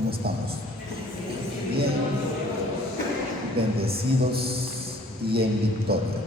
¿Cómo estamos? Bien, bendecidos y en victoria.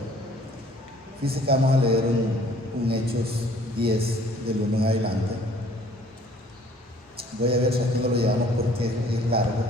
Fíjense que vamos a leer un Hechos 10 del 1 en adelante. Voy a ver si aquí no lo llevamos porque es largo.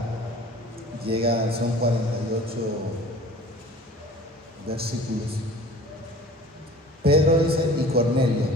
Son 48 versículos. Pedro dice, y Cornelio.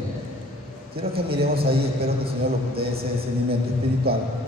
Quiero que miremos ahí, espero que el Señor nos dé ese discernimiento espiritual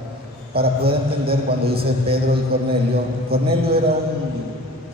para poder entender cuando dice Pedro y Cornelio. Cornelio era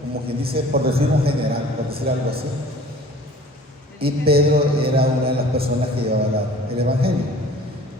como quien dice, por decir un general, por decir algo así. Y Pedro era una de las personas que llevaba el Evangelio.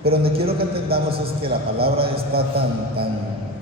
Pero donde quiero que entendamos es que la palabra está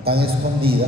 tan escondida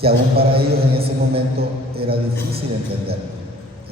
que aún para ellos en ese momento era difícil entenderlo.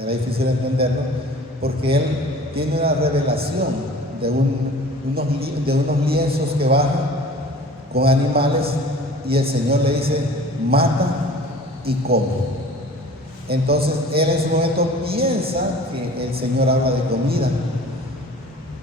Era difícil entenderlo porque él tiene una revelación de unos lienzos que bajan con animales y el Señor le dice, mata y come. Entonces él en su momento piensa que el Señor habla de comida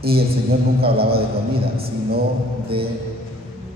y el Señor nunca hablaba de comida, sino de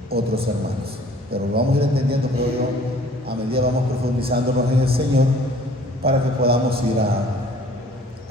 otros hermanos. Pero lo vamos a ir entendiendo, creo yo, a medida vamos profundizándonos en el Señor para que podamos ir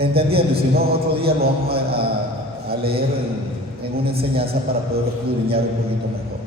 entendiendo. Y si no, otro día lo vamos a leer en una enseñanza para poder escudriñar un poquito mejor.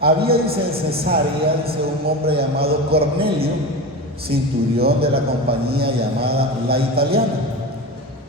Había, dice, en Cesarea, dice, un hombre llamado Cornelio, centurión de la compañía llamada La Italiana,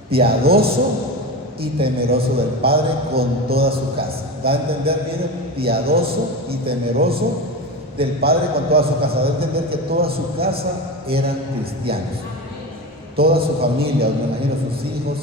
piadoso y temeroso del Padre con toda su casa. Da a entender, miren, piadoso y temeroso del Padre con toda su casa. Da a entender que toda su casa eran cristianos. Toda su familia, me imagino sus hijos,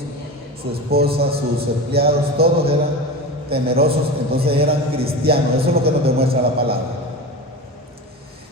su esposa, sus empleados, todos eran temerosos, entonces eran cristianos. Eso es lo que nos demuestra la palabra.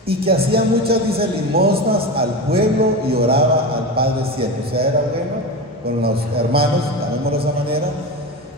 Y que hacía muchas, dice, limosnas al pueblo y oraba al Padre siempre. O sea, era bueno con los hermanos, llamémoslo de esa manera,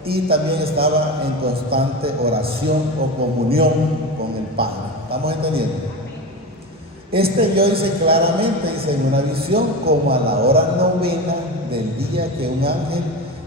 y también estaba en constante oración o comunión con el Padre. ¿Estamos entendiendo? Este vio, dice claramente, dice, en una visión, como a la hora novena del día, que un ángel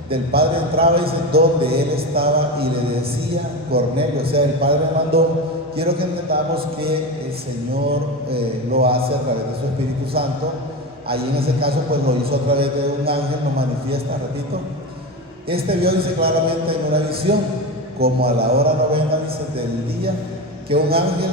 del Padre entraba, dice, donde él estaba y le decía, Cornelio, o sea, el Padre mandó. Quiero que entendamos que el Señor lo hace a través de su Espíritu Santo. Ahí en ese caso, pues lo hizo a través de un ángel, lo manifiesta, repito. Este vio, dice claramente en una visión, como a la hora novena, dice, del día, que un ángel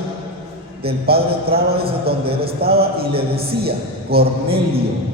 del Padre entraba, dice, donde él estaba y le decía, Cornelio.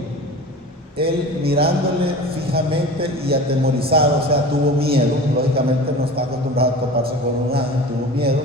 Él mirándole fijamente y atemorizado, o sea, tuvo miedo, lógicamente no está acostumbrado a toparse con un ángel, tuvo miedo.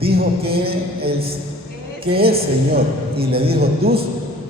Dijo, ¿qué es, Señor? Y le dijo, tus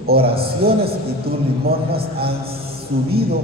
oraciones y tus limosnas han subido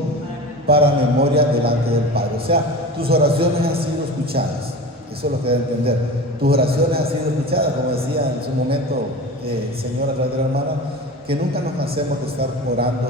para memoria delante del Padre. O sea, tus oraciones han sido escuchadas. Eso es lo que debe entender. Tus oraciones han sido escuchadas, como decía en su momento el Señor a través de la hermana, que nunca nos cansemos de estar orando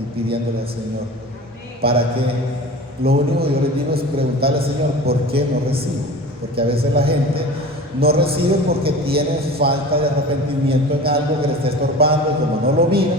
y pidiéndole al Señor. Para que lo único que yo les digo es preguntarle al Señor, ¿por qué no recibo? Porque a veces la gente no recibe porque tiene falta de arrepentimiento en algo que le está estorbando, y como no lo mira,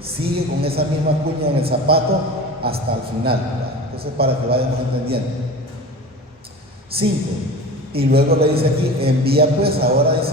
sigue con esa misma cuña en el zapato hasta el final, ¿verdad? Entonces, para que vayamos entendiendo. 5. Y luego le dice aquí, envía pues ahora, dice,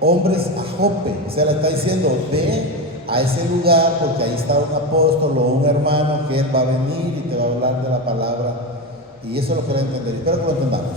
hombres a Jope. O sea, le está diciendo, ve a ese lugar porque ahí está un apóstol o un hermano que él va a venir y te va a hablar de la palabra. Y eso es lo que le entender. Espero que lo entendamos.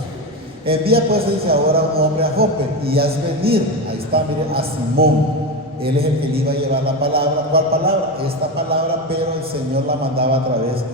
Envía pues, dice ahora, un hombre a Jope y haz venir, ahí está, miren, a Simón. Él es el que le iba a llevar la palabra. ¿Cuál palabra? Esta palabra, pero el Señor la mandaba a través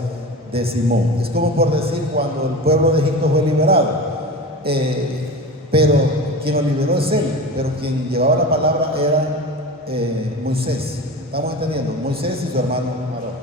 de Simón. Es como por decir, cuando el pueblo de Egipto fue liberado, pero quien lo liberó es él, pero quien llevaba la palabra era Moisés. ¿Estamos entendiendo? Moisés y su hermano Aarón.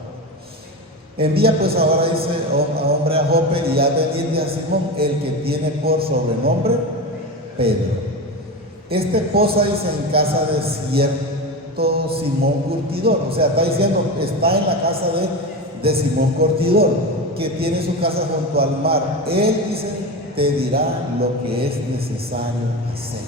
Envía pues ahora, dice, a hombre a Jope y haz venir a Simón, el que tiene por sobrenombre Pedro. Este posa, dice, en casa de cierto Simón Curtidor. O sea, está diciendo, está en la casa de Simón Curtidor, que tiene su casa junto al mar. Él, dice, te dirá lo que es necesario hacer.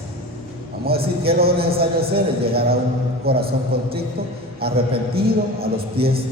Vamos a decir, ¿qué es lo necesario hacer? Es llegar a un corazón contrito, arrepentido, a los pies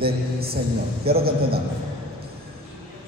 del Señor. Quiero que entendamos.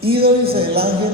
Ido, dice el ángel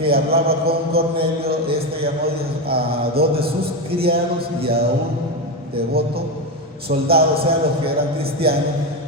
que hablaba con Cornelio, este llamó a dos de sus criados y a un devoto soldado, o sea, los que eran cristianos,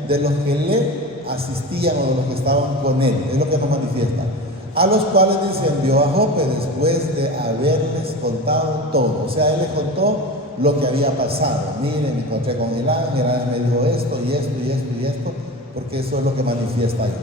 de los que le asistían o de los que estaban con él, es lo que nos manifiesta. A los cuales dice, envió a Jope después de haberles contado todo. O sea, él les contó lo que había pasado. Miren, me encontré con el ángel me dijo esto y esto y esto y esto, porque eso es lo que manifiesta ahí.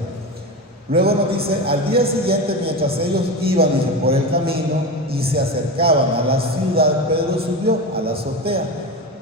Luego nos dice, al día siguiente, mientras ellos iban por el camino y se acercaban a la ciudad, Pedro subió a la azotea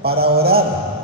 para orar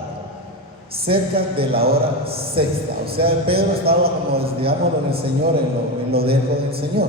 cerca de la hora sexta. O sea, Pedro estaba, como digamos, en el Señor, en lo dentro del Señor.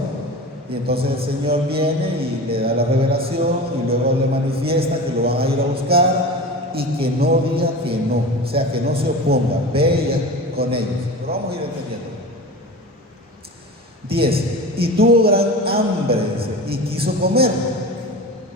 Y entonces el Señor viene y le da la revelación y luego le manifiesta que lo van a ir a buscar y que no diga que no. O sea, que no se oponga, ve con ellos. Pero vamos a ir entendiendo. 10. Y tuvo gran hambre, dice, y quiso comer.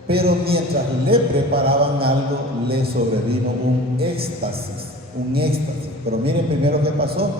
Pero mientras le preparaban algo, le sobrevino un éxtasis. Pero miren primero qué pasó.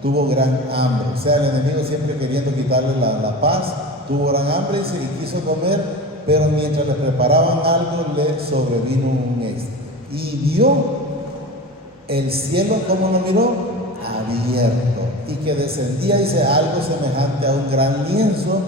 Tuvo gran hambre, o sea, el enemigo siempre queriendo quitarle la paz. Tuvo gran hambre y quiso comer, pero mientras le preparaban algo, le sobrevino un éxtasis. Y vio el cielo, ¿cómo lo miró? Abierto, y que descendía, dice, algo semejante a un gran lienzo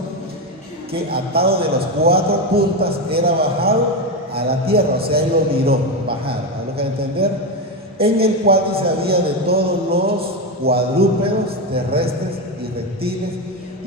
que atado de las 4 puntas era bajado a la tierra. O sea, él lo miró bajar, a lo que entender, en el cual dice había de todos los cuadrúpedos terrestres y reptiles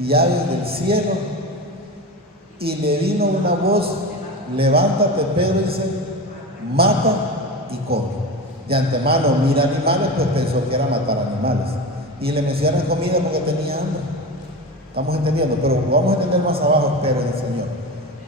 y aves del cielo. Y le vino una voz, levántate Pedro, dice, mata y come. De antemano mira animales, pues pensó que era matar animales. Y le menciona comida porque tenía hambre. Estamos entendiendo, pero vamos a entender más abajo, pero en el Señor.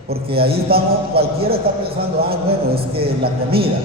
Porque ahí estamos, cualquiera está pensando, bueno, es que la comida.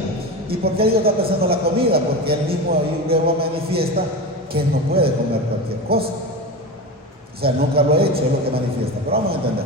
¿Y por qué Dios está pensando en la comida? Porque él mismo ahí luego manifiesta que él no puede comer cualquier cosa. O sea, nunca lo ha hecho, es lo que manifiesta. Pero vamos a entender.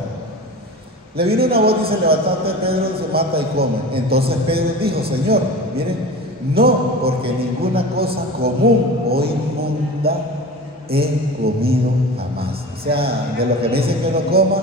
Le vino una voz, dice, levantate Pedro, se mata y come. Entonces Pedro dijo, Señor, miren, no, porque ninguna cosa común o inmunda he comido jamás. O sea, de lo que me dicen que no coma,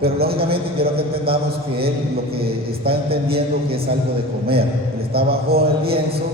pero lógicamente quiero que entendamos que él lo que está entendiendo que es algo de comer. Él está bajo el lienzo,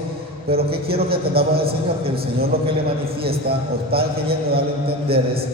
pero que quiero que entendamos del Señor, que el Señor lo que le manifiesta o está queriendo darle a entender es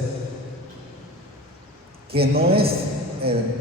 que no es,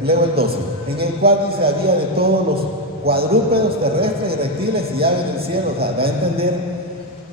leo el 12, en el cual dice había de todos los cuadrúpedos terrestres y reptiles y aves del cielo. O sea, da a entender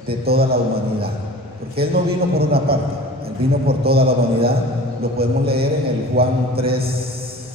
de toda la humanidad, porque él no vino por una parte, él vino por toda la humanidad. Lo podemos leer en el Juan 3,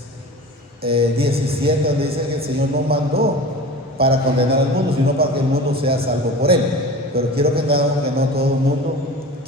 17, donde dice que el Señor no mandó para condenar al mundo, sino para que el mundo sea salvo por él. Pero quiero que entendamos que no todo el mundo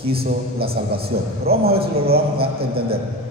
quiso la salvación. Pero vamos a ver si lo logramos entender.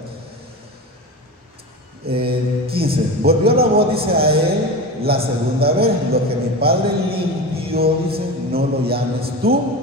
15. Volvió la voz, dice, a él la segunda vez, lo que mi padre limpió, dice, no lo llames tú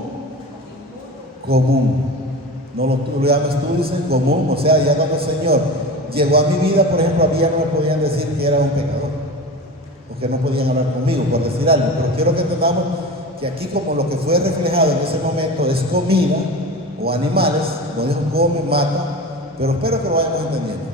común. No lo llames tú, dice, común. O sea, ya cuando el Señor llegó a mi vida, por ejemplo, a mí ya no me podían decir que era un pecador, o que no podían hablar conmigo, por decir algo. Pero quiero que entendamos que aquí, como lo que fue reflejado en ese momento es comida o animales, no dijo come, mata, pero espero que lo vayamos entendiendo.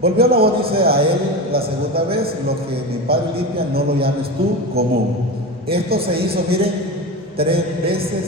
Volvió la voz, dice, a él la segunda vez, lo que mi padre limpia, no lo llames tú común. Esto se hizo, miren, 3 veces.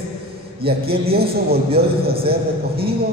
Y aquí el lienzo volvió a ser recogido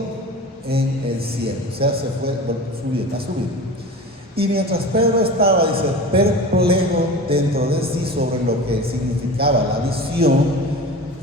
en el cielo. O sea, se fue, subió, está subido. Y mientras Pedro estaba, dice, perplejo dentro de sí sobre lo que significaba la visión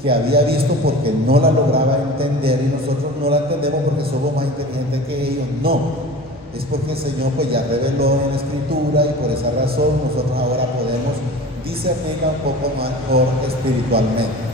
que había visto, porque no la lograba entender, y nosotros no la entendemos porque somos más inteligentes que ellos. No, es porque el Señor pues ya reveló en la Escritura, y por esa razón nosotros ahora podemos discernirla un poco mejor espiritualmente.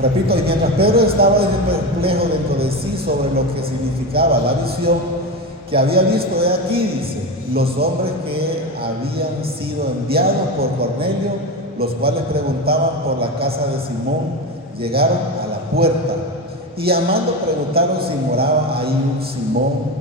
Repito, y mientras Pedro estaba perplejo dentro de sí sobre lo que significaba la visión que había visto, he aquí, dice, los hombres que habían sido enviados por Cornelio, los cuales preguntaban por la casa de Simón, llegaron a la puerta y llamando preguntaron si moraba ahí un Simón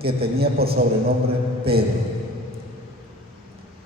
que tenía por sobrenombre Pedro.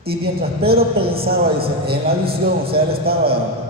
Y mientras Pedro pensaba, dice, en la visión, o sea, él estaba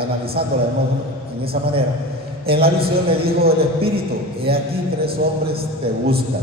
analizándola en esa manera, en la visión le dijo el Espíritu, he aquí 3 hombres te buscan.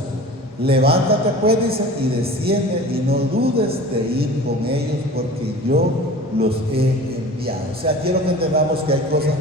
Levántate pues, dice, y desciende, y no dudes de ir con ellos, porque yo los he enviado. O sea, quiero que entendamos que hay cosas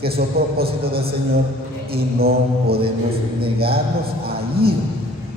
que son propósitos del Señor y no podemos negarnos a ir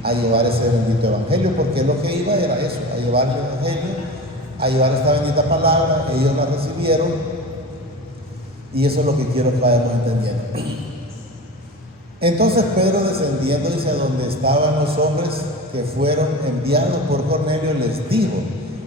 a llevar ese bendito evangelio, porque lo que iba era eso, a llevar el evangelio, a llevar esta bendita palabra. Ellos la recibieron, y eso es lo que quiero que vayamos entendiendo. Entonces Pedro, descendiendo, dice, a donde estaban los hombres que fueron enviados por Cornelio, les dijo: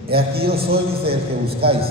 he aquí yo soy, dice, el que buscáis.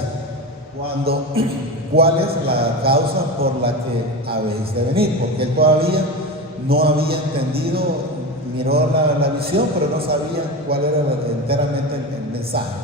¿Cuál es la causa por la que habéis de venir? Porque él todavía no había entendido, miró la visión, pero no sabía cuál era enteramente el mensaje.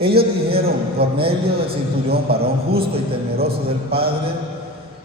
Ellos dijeron: Cornelio, el centurión, varón justo y temeroso del Padre,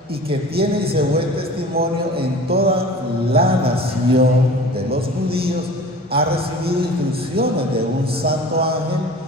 y que tiene, dice, buen testimonio en toda la nación de los judíos, ha recibido instrucciones de un santo ángel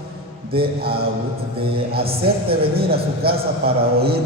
de hacerte venir a su casa para oír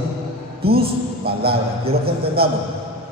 tus palabras. Quiero que entendamos,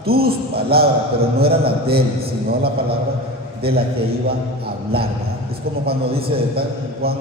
tus palabras, pero no era la de él, sino la palabra de la que iba a hablar, ¿verdad? Es como cuando dice Juan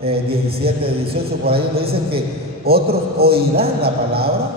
17, 18, por ahí donde dice que otros oirán la palabra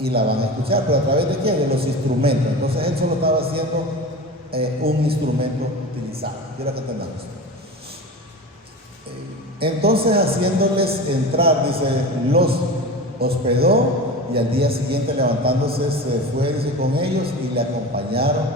y la van a escuchar, pero ¿a través de qué? De los instrumentos. Entonces él solo estaba haciendo un instrumento utilizado. Quiero que entendamos. Entonces, haciéndoles entrar, dice, los hospedó, y al día siguiente, levantándose, se fue, dice, con ellos, y le acompañaron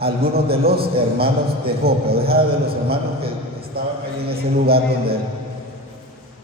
algunos de los hermanos de Jope, o de los hermanos que estaban ahí en ese lugar donde él.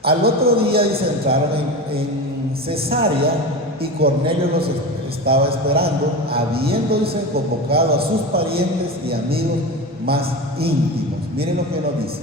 Al otro día, dice, entraron en Cesarea, y Cornelio los estaba esperando, habiendo, dice, convocado a sus parientes y amigos más íntimos. Miren lo que nos dice,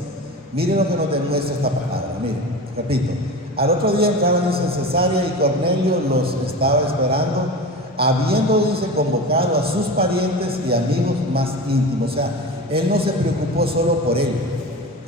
miren lo que nos demuestra esta palabra. Miren, repito, al otro día entraron, dice, en Cesarea, y Cornelio los estaba esperando, habiendo, dice, convocado a sus parientes y amigos más íntimos. O sea, él no se preocupó solo por él,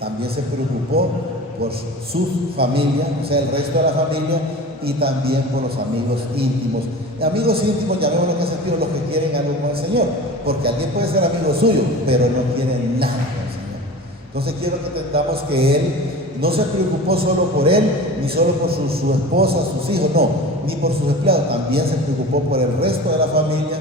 también se preocupó por su familia, o sea, el resto de la familia, y también por los amigos íntimos. Amigos íntimos, llamémoslo en ese sentido, los que quieren algo con el Señor, porque alguien puede ser amigo suyo, pero no quiere nada con el Señor. Entonces quiero que entendamos que él no se preocupó solo por él, ni solo por su esposa, sus hijos, no, ni por sus empleados, también se preocupó por el resto de la familia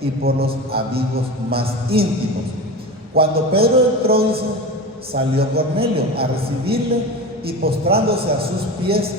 y por los amigos más íntimos. Cuando Pedro entró, dice, salió Cornelio a recibirle, y postrándose a sus pies,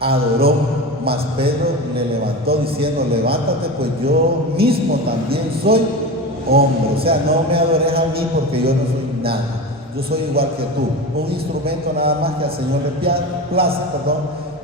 adoró. Mas Pedro le levantó diciendo: levántate, pues yo mismo también soy hombre. O sea, no me adores a mí, porque yo no soy nada, yo soy igual que tú, un instrumento nada más que al Señor le place,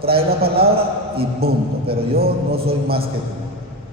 trae la palabra y punto, pero yo no soy más que tú,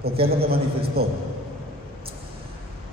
porque es lo que manifestó.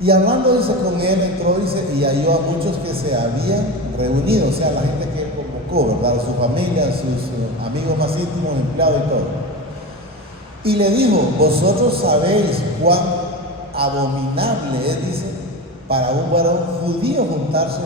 Y hablando, dice, con él entró, dice, y halló a muchos que se habían reunido, o sea, la gente que él convocó, ¿verdad? Su familia, sus amigos más íntimos, empleados y todo. Y le dijo: vosotros sabéis cuán abominable es, dice, para un varón judío juntarse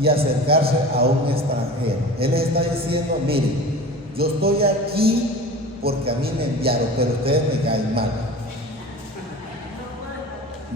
y acercarse a un extranjero. Él les está diciendo: miren, yo estoy aquí porque a mí me enviaron, pero ustedes me caen mal.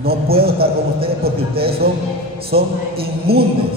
No puedo estar con ustedes porque ustedes son inmundes.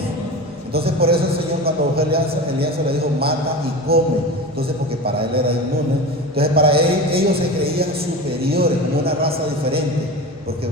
Entonces, por eso el Señor, cuando buscó alianza, le dijo: mata y come. Entonces, porque para él era inmune. Entonces, para él, ellos se creían superiores, como una raza diferente, porque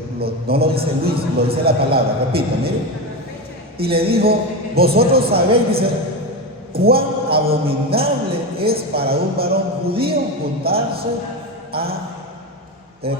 no lo dice Luis, lo dice la palabra. Repito, miren. Y le dijo: vosotros sabéis, dice, cuán abominable es para un varón judío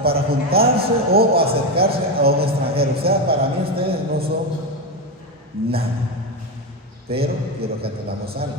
para juntarse o acercarse a un extranjero. O sea, para mí ustedes no son nada. Pero quiero que entendamos algo.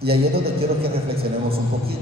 Y ahí es donde quiero que reflexionemos un poquito.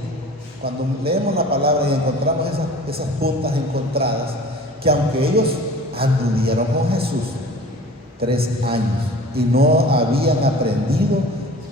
Cuando leemos la palabra y encontramos esas puntas encontradas, que aunque ellos anduvieron con Jesús 3 años y no habían aprendido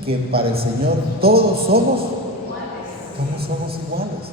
que para el Señor todos somos iguales.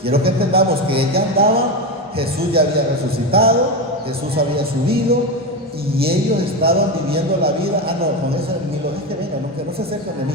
Quiero que entendamos que ella andaba, Jesús ya había resucitado, Jesús había subido, y ellos estaban viviendo la vida. Con eso ni lo que venga, que no se acerquen de mí.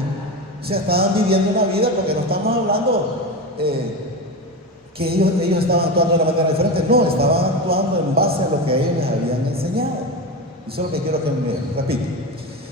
O sea, estaban viviendo una vida, porque no estamos hablando que ellos estaban actuando de una manera diferente. No, estaban actuando en base a lo que ellos les habían enseñado. Eso es lo que quiero que me vean. Repito.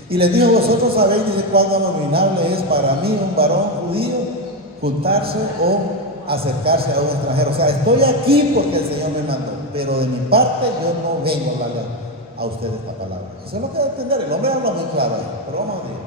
Y les dijo: vosotros sabéis, dice, cuán abominable es para mí, un varón judío, juntarse o acercarse a un extranjero. O sea, estoy aquí porque el Señor me mandó, pero de mi parte yo no vengo a hablar a ustedes esta palabra. Eso es lo que hay que entender. El hombre habla muy claro ahí, pero vamos a ver.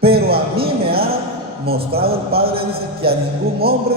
Pero a mí me ha mostrado el Padre, dice, que a ningún hombre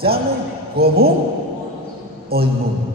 llame común o inmundo.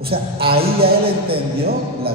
O sea, ahí ya él entendió la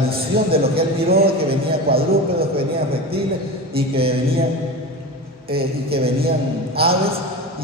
visión de lo que él miró, que venían cuadrúpedos, que venían reptiles y que venían aves,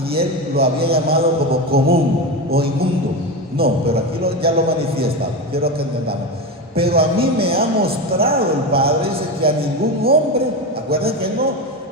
y él lo había llamado como común o inmundo. No, pero aquí ya lo manifiesta, quiero que entendamos. Pero a mí me ha mostrado el Padre, dice, que a ningún hombre, acuérdense que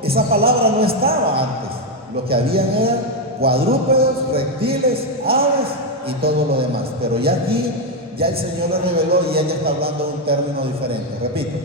esa palabra no estaba antes. Lo que habían eran cuadrúpedos, reptiles, aves y todo lo demás. Pero ya aquí, ya el Señor le reveló y ella está hablando de un término diferente. Repito,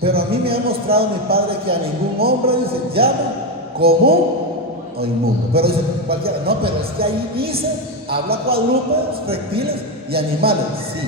pero a mí me ha mostrado mi Padre que a ningún hombre, dice, llame común o inmundo. Pero dice cualquiera, no, pero es que ahí dice, habla cuadrúpedos, reptiles y animales. Sí,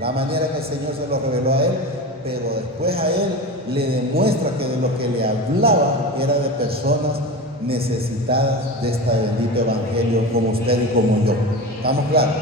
la manera en que el Señor se lo reveló a él, pero después a él le demuestra que de lo que le hablaba era de personas necesitadas de este bendito evangelio, como usted y como yo. ¿Estamos claros?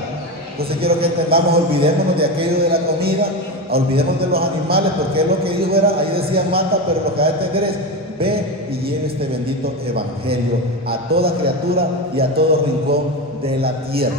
Entonces quiero que entendamos, olvidémonos de aquello de la comida, olvidemos de los animales, porque él lo que dijo era, ahí decía mata, pero lo que hay que entender es: ve y lleve este bendito evangelio a toda criatura y a todo rincón de la tierra.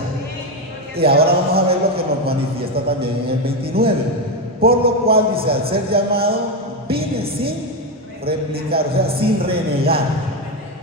Y ahora vamos a ver lo que nos manifiesta también en el 29. Por lo cual dice, al ser llamado, vine sin replicar, o sea, sin renegar.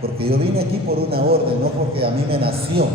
Porque yo vine aquí por una orden, no porque a mí me nació,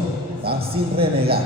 ¿tá? Sin renegar.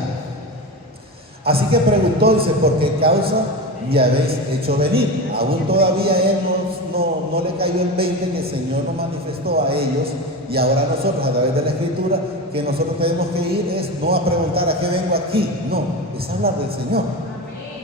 Así que preguntó, dice, ¿por qué causa me habéis hecho venir? Aún todavía a él no le cayó el 20 que el Señor nos manifestó a ellos, y ahora nosotros a través de la Escritura, que nosotros tenemos que ir es no a preguntar a qué vengo aquí, no, es hablar del Señor.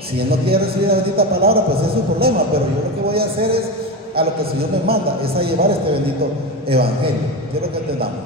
Si él no quiere recibir la bendita palabra, pues es su problema, pero yo lo que voy a hacer es a lo que el Señor me manda, es a llevar este bendito evangelio. Quiero que entendamos.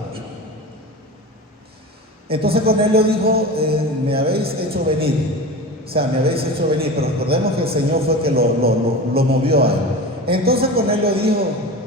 Entonces Cornelio dijo, me habéis hecho venir, o sea, me habéis hecho venir, pero recordemos que el Señor fue que lo movió a él. Entonces Cornelio dijo,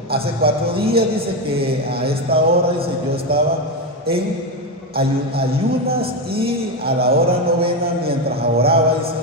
hace 4 días, dice, que a esta hora, dice, yo estaba en ayunas, y a la hora 9, mientras oraba, dice,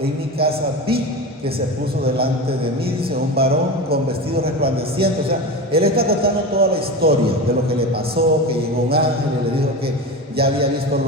en mi casa vi que se puso delante de mí, dice, un varón con vestido resplandeciente. O sea, él está contando toda la historia de lo que le pasó, que llegó un ángel y le dijo que ya había visto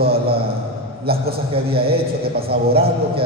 las cosas que había hecho, que pasaba orando, que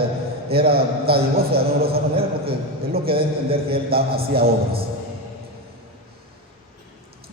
era dadivoso, de esa manera, porque es lo que da a entender que él hacía obras.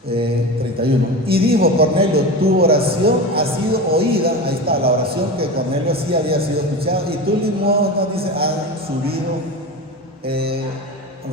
31. Y dijo Cornelio, tu oración ha sido oída. Ahí está, la oración que Cornelio hacía había sido escuchada, y tus limosnas, dice, han subido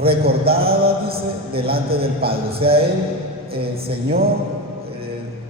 recordadas, dice, delante del Padre. O sea, el Señor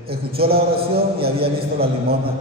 escuchó la oración y había visto la limosna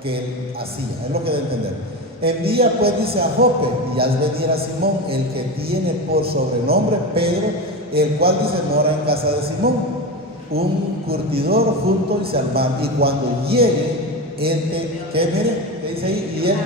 que él hacía. Es lo que debe entender. Envía pues, dice, a Jope, y haz venir a Simón, el que tiene por sobrenombre Pedro, el cual, dice, mora en casa de Simón, un curtidor junto, dice, al mar. Y cuando llegue, ¿qué mire? ¿Qué dice ahí? Y él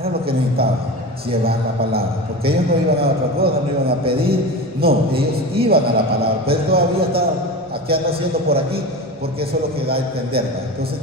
era lo que necesitaba, llevar la palabra, porque ellos no iban a otra cosa, no iban a pedir, no, ellos iban a la palabra, pero él todavía está aquí, anda haciendo por aquí, porque eso es lo que da a entender, ¿no? Entonces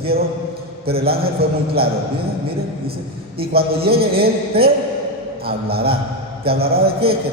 pero el ángel fue muy claro, miren, dice, y cuando llegue él te hablará. ¿Te hablará de qué? Que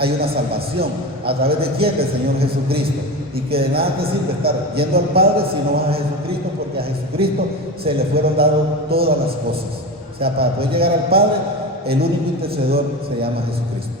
hay una salvación. ¿A través de quién? Del Señor Jesucristo. Y que de nada te sirve estar yendo al Padre si no vas a Jesucristo, porque a Jesucristo se le fueron dadas todas las cosas. O sea, para poder llegar al Padre, el único intercedor se llama Jesucristo.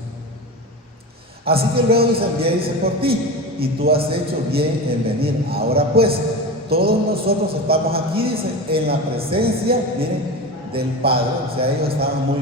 Así que luego dice, envié, dice, por ti, y tú has hecho bien en venir. Ahora pues, todos nosotros estamos aquí, dice, en la presencia, miren, del Padre. O sea, ellos estaban muy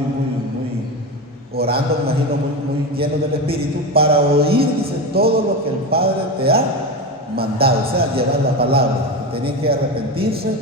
orando, me imagino, muy llenos del Espíritu, para oír, dice, todo lo que el Padre te ha mandado. O sea, llevar la palabra. Tenían que arrepentirse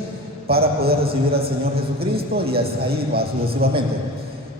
para poder recibir al Señor Jesucristo, y ahí va sucesivamente.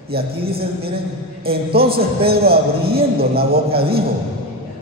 Y aquí dicen, miren, entonces Pedro, abriendo la boca, dijo,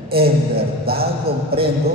en verdad comprendo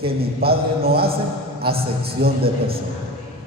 que mi Padre no hace acepción de personas.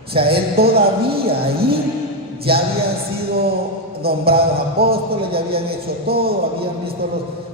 O sea, él todavía ahí ya habían sido nombrados apóstoles, ya habían hecho todo, habían visto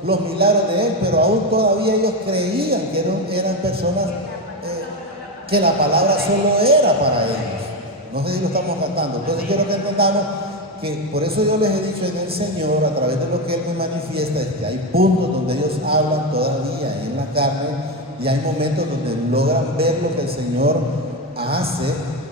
los milagros de él, pero aún todavía ellos creían que eran personas que la palabra solo era para ellos. No sé si lo estamos cantando. Entonces quiero que entendamos que por eso yo les he dicho en el Señor, a través de lo que Él me manifiesta, es que hay puntos donde ellos hablan todavía en la carne y hay momentos donde logran ver lo que el Señor hace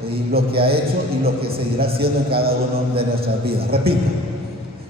y lo que ha hecho y lo que seguirá haciendo en cada uno de nuestras vidas. Repito.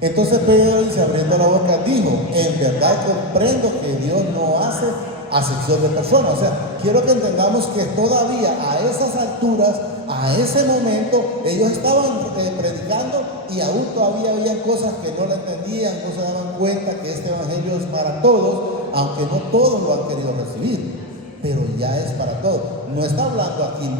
Entonces Pedro, dice, abriendo la boca, dijo: en verdad comprendo que Dios no hace acepción de personas. O sea, quiero que entendamos que todavía a esas alturas, a ese momento, ellos estaban predicando y aún todavía había cosas que no le entendían, no se daban cuenta que este evangelio es para todos, aunque no todos lo han querido recibir, pero ya es para todos. No está hablando aquí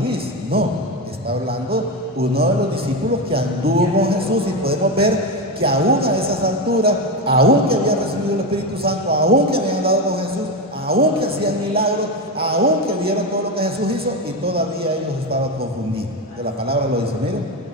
Luis, no, está hablando uno de los discípulos que anduvo con Jesús, y podemos ver que aún a esas alturas, aún que habían recibido el Espíritu Santo, aún que habían andado con Jesús, aún que hacían milagros, aún que vieron todo lo que Jesús hizo, y todavía ellos estaban confundidos. Que la palabra lo dice, miren.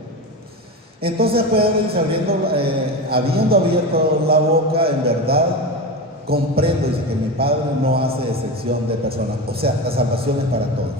Entonces Pedro dice, habiendo abierto la boca, en verdad comprendo, dice, que mi Padre no hace excepción de personas. O sea, la salvación es para todos,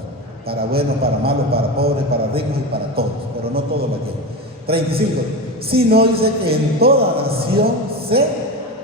para buenos, para malos, para pobres, para ricos y para todos, pero no todos lo quieren. 35. Sino dice que en toda nación se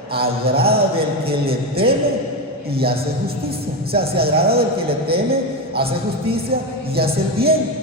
agrada del que le teme y hace justicia. O sea, se agrada del que le teme, hace justicia y hace el bien.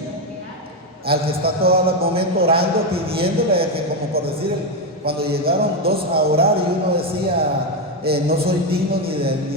Al que está todo el momento orando, pidiéndole, que como por decir, cuando llegaron dos a orar y uno decía, no soy digno ni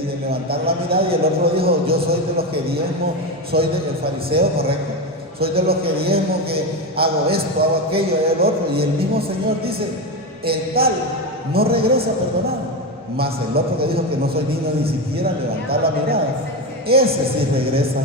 de levantar la mirada, y el otro dijo, yo soy de los que diezmo, soy del fariseo, correcto, soy de los que diezmo, que hago esto, hago aquello, y el otro, y el mismo Señor dice, el tal no regresa a perdonar, más el otro que dijo que no soy digno ni siquiera levantar la mirada, ese sí regresa a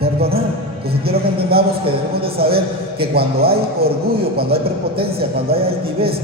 perdonar. Entonces quiero que entendamos que debemos de saber que cuando hay orgullo, cuando hay prepotencia, cuando hay altivez,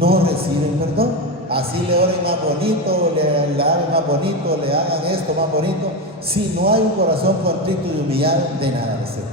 no reciben perdón. Así le oren más bonito, le hagan más bonito, le hagan esto más bonito. Si no hay un corazón contrito y humillado, de nada le sirve.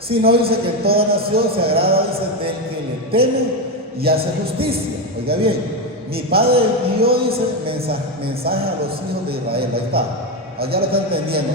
Si no, dice que en toda nación se agrada, dice, del que le teme y hace justicia. Oiga bien, mi Padre dio, dice, mensaje a los hijos de Israel. Ahí está. Ya lo están entendiendo,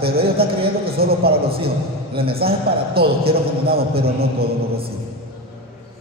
pero ellos están creyendo que solo para los hijos. El mensaje es para todos, quiero que entendamos, pero no todos lo reciben.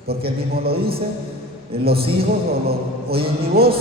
Porque él mismo lo dice, los hijos oyen mi voz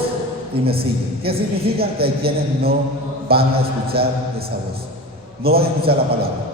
y me siguen. ¿Qué significa? Que hay quienes no van a escuchar esa voz, no van a escuchar la palabra.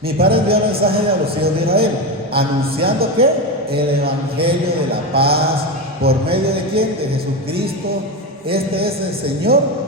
Mi Padre envió mensaje a los hijos de Israel, anunciando que el evangelio de la paz, ¿por medio de quién? De Jesucristo. Este es el Señor,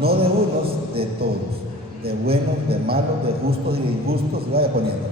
no de unos, de todos, de buenos, de malos, de justos y de injustos. Y vaya poniendo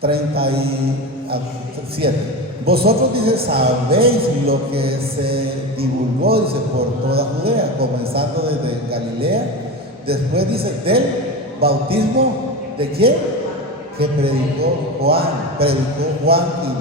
37. Vosotros, dice, sabéis lo que se divulgó, dice, por toda Judea, comenzando desde Galilea, después dice del bautismo de quién, que predicó Juan y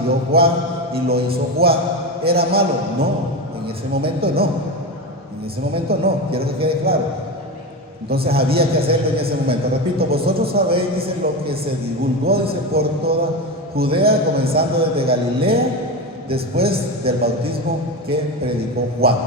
dio Juan y lo hizo Juan. ¿Era malo? No, en ese momento no. En ese momento no, quiero que quede claro. Entonces había que hacerlo en ese momento. Repito, vosotros sabéis, dice, lo que se divulgó, dice, por toda Judea, comenzando desde Galilea, después del bautismo que predicó Juan.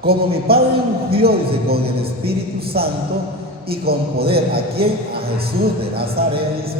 Como mi Padre ungió, dice, con el Espíritu Santo y con poder, ¿a quién? A Jesús de Nazaret, dice,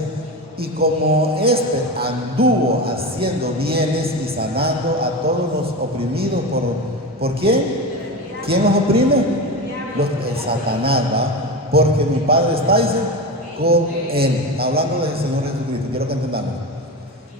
y como éste anduvo haciendo bienes y sanando a todos los oprimidos ¿por quién? ¿Quién los oprime? El Satanás, ¿va? Porque mi Padre está, dice, con él. Hablando del Señor Jesucristo, quiero que entendamos.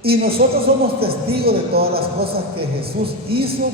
Y nosotros somos testigos de todas las cosas que Jesús hizo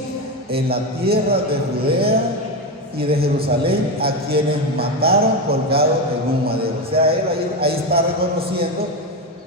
en la tierra de Judea y de Jerusalén, a quienes mataron colgados en un madero. O sea, él ahí está reconociendo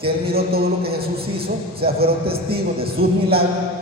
que él miró todo lo que Jesús hizo, o sea, fueron testigos de sus milagros.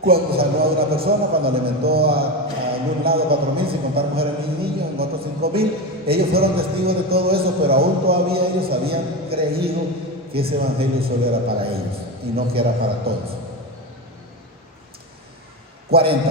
Cuando salvó a una persona, cuando alimentó a un lado 4,000, sin contar mujeres ni niños, en otros 5,000, ellos fueron testigos de todo eso, pero aún todavía ellos habían creído que ese evangelio solo era para ellos y no que era para todos. 40.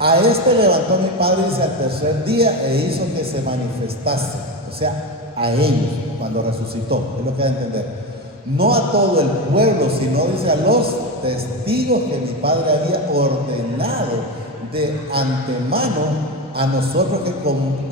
A este levantó mi Padre, dice, al tercer día e hizo que se manifestase, o sea, a ellos cuando resucitó, es lo que hay que entender. no a todo el pueblo, sino dice a los testigos que mi Padre había ordenado de antemano a nosotros que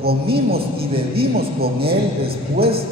comimos y bebimos con Él después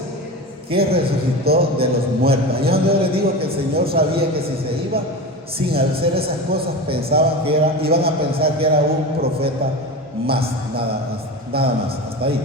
que resucitó de los muertos. Ahí es donde yo les digo que el Señor sabía que si se iba sin hacer esas cosas, iban a pensar que era un profeta más, nada más, hasta ahí.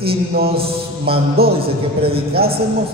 Y nos mandó, dice, que predicásemos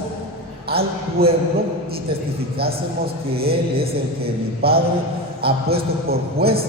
al pueblo y testificásemos que Él es el que mi Padre ha puesto por juez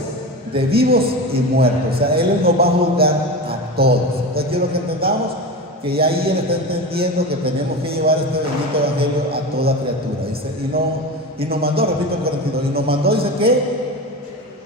de vivos y muertos. O sea, Él nos va a juzgar a todos. Entonces quiero que entendamos que ya ahí Él está entendiendo que tenemos que llevar este bendito evangelio a toda criatura. Dice, y nos mandó, repito el 42, y nos mandó, dice, que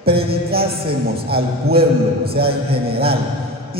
predicásemos al pueblo, o sea, en general,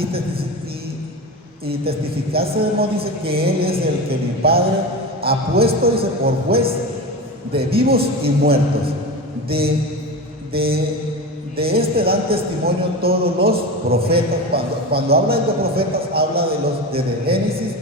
y testificásemos, dice, que Él es el que mi Padre ha puesto, dice, por juez de vivos y muertos. De este dan testimonio todos los profetas. Cuando habla de profetas, habla desde Génesis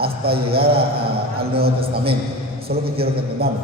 hasta llegar al Nuevo Testamento. Eso es lo que quiero que entendamos.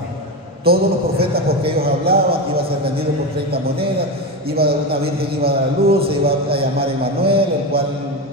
Todos los profetas, porque ellos hablaban, iba a ser vendido por 30 monedas, una virgen iba a dar a luz, se iba a llamar Emmanuel, el cual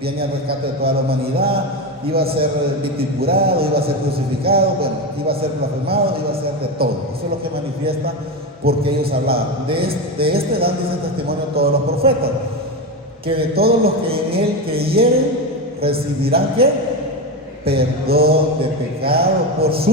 viene al rescate de toda la humanidad, iba a ser vituperado, iba a ser crucificado, bueno, iba a ser blasfemado, iba a ser de todo. Eso es lo que manifiesta porque ellos hablaban. De este dan, dice testimonio todos los profetas, que de todos los que en Él creyeren recibirán ¿qué? Perdón de pecado por su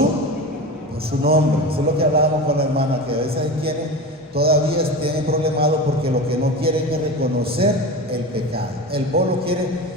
nombre. Eso es lo que hablábamos con la hermana, que a veces hay quienes todavía tienen problemados porque lo que no quieren es reconocer el pecado. El pueblo quiere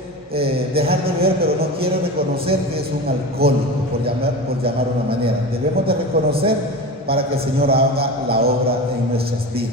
dejar de beber, pero no quiere reconocer que es un alcohólico, por llamar de una manera. Debemos de reconocer para que el Señor haga la obra en nuestras vidas.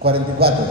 44.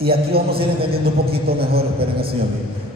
Y aquí vamos a ir entendiendo un poquito mejor, esperen el Señor.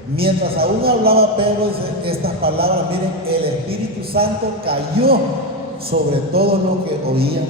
Mientras aún hablaba Pedro, dice estas palabras, miren, el Espíritu Santo cayó sobre todo lo que oían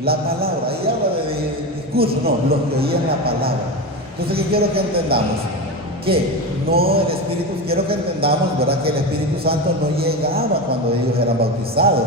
la palabra. Ahí habla de discurso, no, los que oían la palabra. Entonces, ¿qué quiero que entendamos? Que no el Espíritu, quiero que entendamos, ¿verdad?, que el Espíritu Santo no llegaba cuando ellos eran bautizados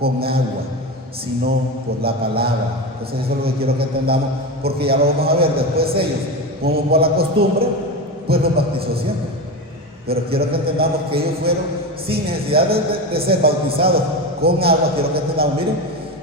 con agua, sino por la palabra. Entonces eso es lo que quiero que entendamos, porque ya lo vamos a ver después ellos, como por la costumbre, pues los bautizó siempre. Pero quiero que entendamos que ellos fueron sin necesidad de ser bautizados con agua. Quiero que entendamos, miren,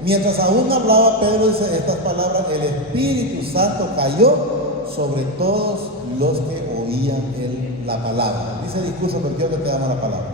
mientras aún hablaba Pedro, dice estas palabras, el Espíritu Santo cayó sobre todos los que oían la palabra. Dice el discurso, pero quiero que te damos la palabra.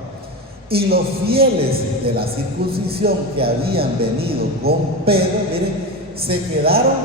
Y los fieles de la circuncisión que habían venido con Pedro, miren, se quedaron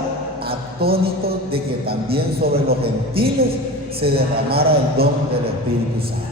atónitos de que también sobre los gentiles se derramara el don del Espíritu Santo.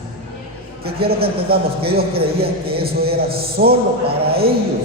¿Qué quiero que entendamos? Que ellos creían que eso era solo para ellos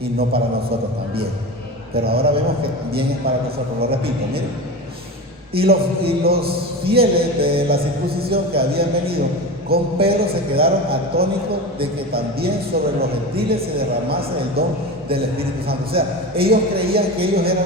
y no para nosotros también. Pero ahora vemos que también es para nosotros. Lo repito, miren. Y los fieles de la circuncisión que habían venido con Pedro se quedaron atónitos de que también sobre los gentiles se derramase el don del Espíritu Santo. O sea, ellos creían que ellos eran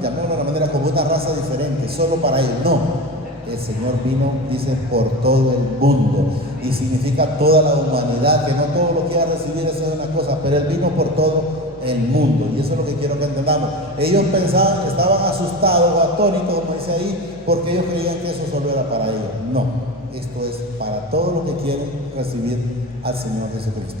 llamémoslo de una manera, como una raza diferente, solo para ellos. No, el Señor vino, dice, por todo el mundo, y significa toda la humanidad, que no todo lo quiera recibir, esa es una cosa, pero Él vino por todo el mundo, y eso es lo que quiero que entendamos. Ellos pensaban, estaban asustados o atónitos, como dice ahí, porque ellos creían que eso solo era para ellos. No, esto es para todos los que quieren recibir al Señor Jesucristo.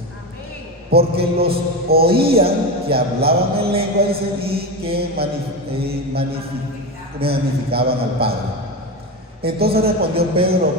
Porque los oían que hablaban en lengua, dice, y que magnificaban al Padre. Entonces respondió Pedro,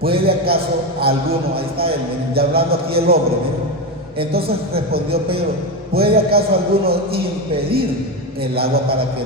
¿puede acaso alguno, ahí está él, ya hablando aquí el hombre, miren. Entonces respondió Pedro, ¿puede acaso alguno impedir el agua para que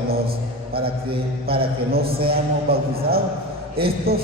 no seamos bautizados? Estos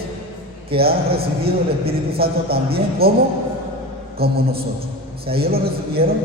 que han recibido el Espíritu Santo también, como nosotros. O sea, ellos lo recibieron,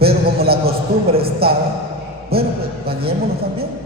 pero como la costumbre estaba, bueno, pues bañémonos también.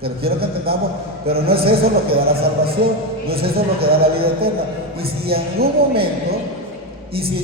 Pero quiero que entendamos, pero no es eso lo que da la salvación, no es eso lo que da la vida eterna. Y si en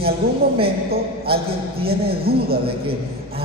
algún momento alguien tiene duda de que,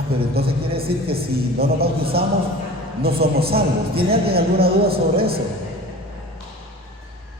pero entonces quiere decir que si no nos bautizamos, no somos salvos. ¿Tiene alguien alguna duda sobre eso?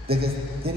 De que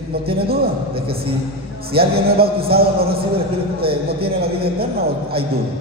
no tiene duda, de que si alguien no es bautizado, no recibe el Espíritu, no tiene la vida eterna, o hay duda.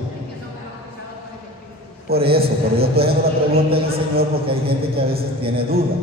Por eso, pero yo estoy haciendo una pregunta en el Señor porque hay gente que a veces tiene duda.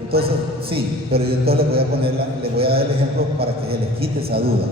Entonces, sí, pero yo entonces le voy a dar el ejemplo para que se le quite esa duda.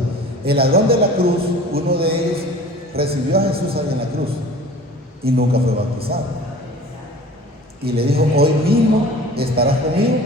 El ladrón de la cruz, uno de ellos recibió a Jesús ahí en la cruz y nunca fue bautizado. Y le dijo, hoy mismo estarás conmigo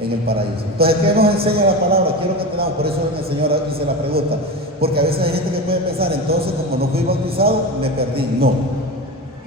en el paraíso. Entonces, ¿qué nos enseña la palabra? Quiero que entendamos, por eso el Señor hice la pregunta. Porque a veces hay gente que puede pensar, entonces como no fui bautizado, me perdí. No,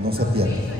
no se pierde.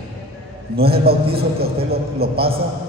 No es el bautizo el que a usted lo pasa.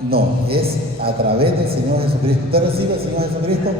No, es a través del Señor Jesucristo. Usted recibe al Señor Jesucristo,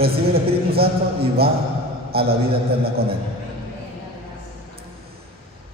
recibe el Espíritu Santo y va a la vida eterna con Él.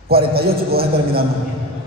48, con eso terminamos.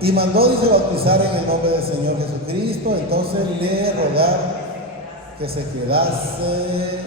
Y mandó, dice, bautizar en el nombre del Señor Jesucristo. Entonces le rogar que se quedase,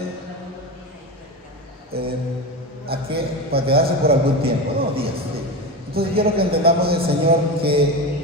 para quedarse por algún tiempo, unos días. Sí. Entonces quiero que entendamos del Señor que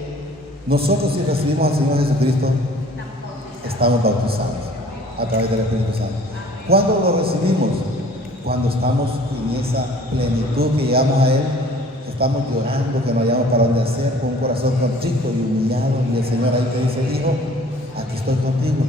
nosotros, si recibimos al Señor Jesucristo, estamos bautizados a través del Espíritu Santo. ¿Cuándo lo recibimos? Cuando estamos en esa plenitud que llegamos a Él, estamos llorando, que no hayamos para dónde hacer, con un corazón contrito y humillado, y el Señor ahí te dice, hijo, aquí estoy contigo.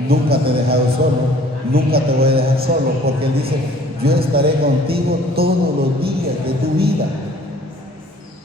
Nunca te he dejado solo, nunca te voy a dejar solo, porque Él dice, yo estaré contigo todos los días de tu vida.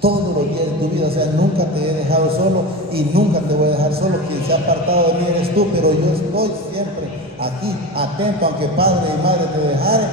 Todos los días de tu vida, o sea, nunca te he dejado solo y nunca te voy a dejar solo. Quien se ha apartado de mí eres tú, pero yo estoy siempre aquí, atento, aunque padre y madre te dejaren,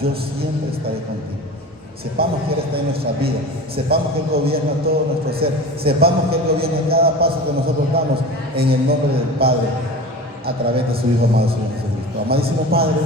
yo siempre estaré contigo. Sepamos que Él está en nuestra vida, sepamos que Él gobierna todo nuestro ser, sepamos que Él gobierna cada paso que nosotros damos en el nombre del Padre, a través de su Hijo amado Señor Jesucristo. Amadísimo Padre,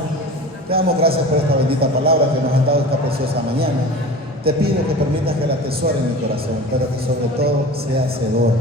te damos gracias por esta bendita palabra que nos has dado esta preciosa mañana. Te pido que permitas que la atesore en mi corazón, pero que sobre todo sea hacedor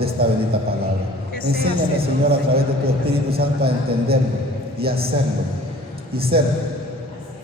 de esta bendita palabra. Enséñame, Señor, a través de tu Espíritu Santo a entenderlo y a hacerlo y ser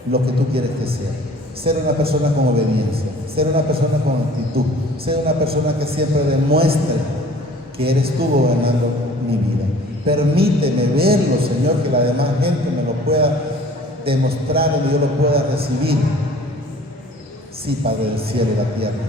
lo que tú quieres que sea. Ser una persona con obediencia, ser una persona con actitud, ser una persona que siempre demuestre que eres tú gobernando mi vida. Permíteme verlo, Señor, que la demás gente me lo pueda demostrar y yo lo pueda recibir. Sí, Padre del cielo y la tierra,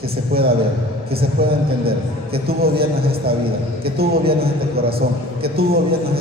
que se pueda ver, que se pueda entender, que tú gobiernas esta vida, que tú gobiernas este corazón, que tú gobiernas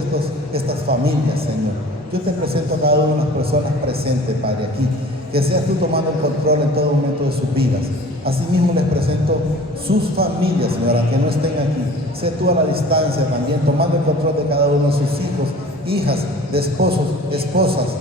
estas familias, Señor. Yo te presento a cada una de las personas presentes, Padre, aquí, que seas tú tomando el control en todo momento de sus vidas. Asimismo les presento sus familias, Señora, que no estén aquí. Sé tú a la distancia también, tomando el control de cada uno de sus hijos, hijas, de esposos, esposas,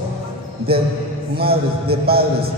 de madres, de padres,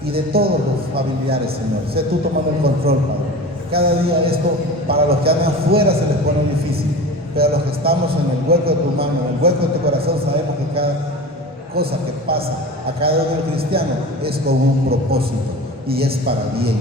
y de todos los familiares, Señor. Sé tú tomando el control, Padre. Cada día esto, para los que andan afuera se les pone difícil, pero los que estamos en el hueco de tu mano, en el hueco de tu corazón, sabemos que cada cosa que pasa a cada uno del cristiano es con un propósito y es para bien.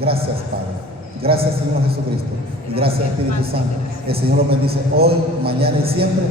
Gracias, Padre. Gracias, Señor Jesucristo. Y gracias, Espíritu Santo. El Señor los bendice hoy, mañana y siempre,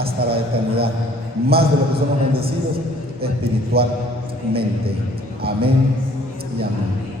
hasta la eternidad. Más de lo que somos bendecidos espiritualmente. Amén y amén.